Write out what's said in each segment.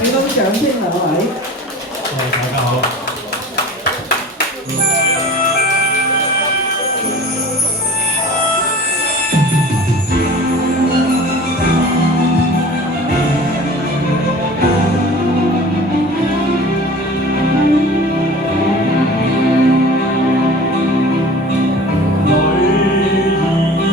俾多啲掌聲兩位。大家好。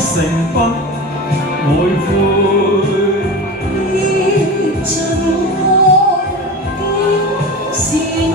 成不會悔，跌進愛竟是愛，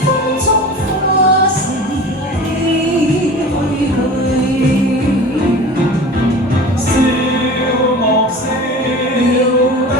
風中化成你去。笑莫笑悲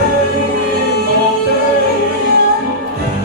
莫悲，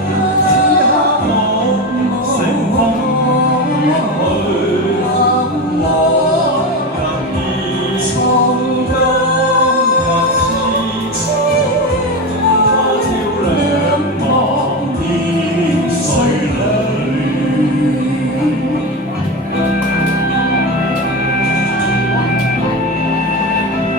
此刻我成風去。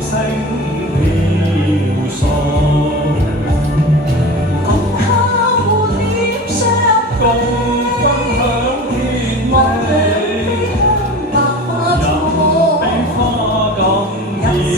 星飄送，共敲蝴蝶雙共分享天地，白花錯，比花更日漸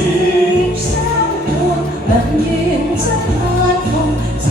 相伴，良緣將盼望，齊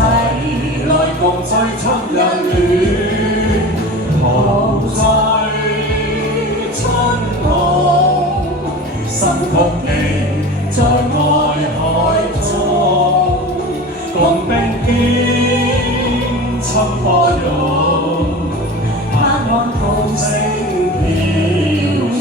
來共醉春日暖，陶醉春夢，心曲寄。在愛海中，共並肩親波擁，盼望桃星飄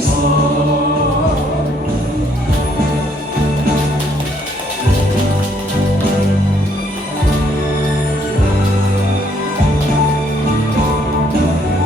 送。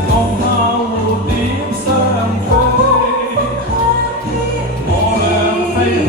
共敲蝴蝶雙飛，我倆飛向。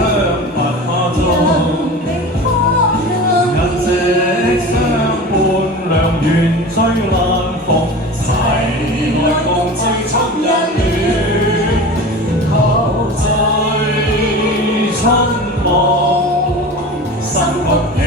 緣最難逢，齊來共醉春日暖，陶醉春夢，心曲寄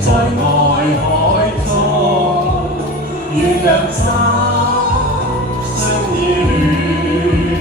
在愛海中，願兩心相依戀，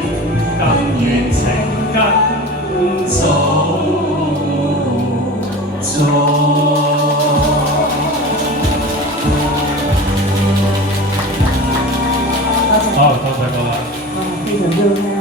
更願情根早續。好，多謝各位。非常優。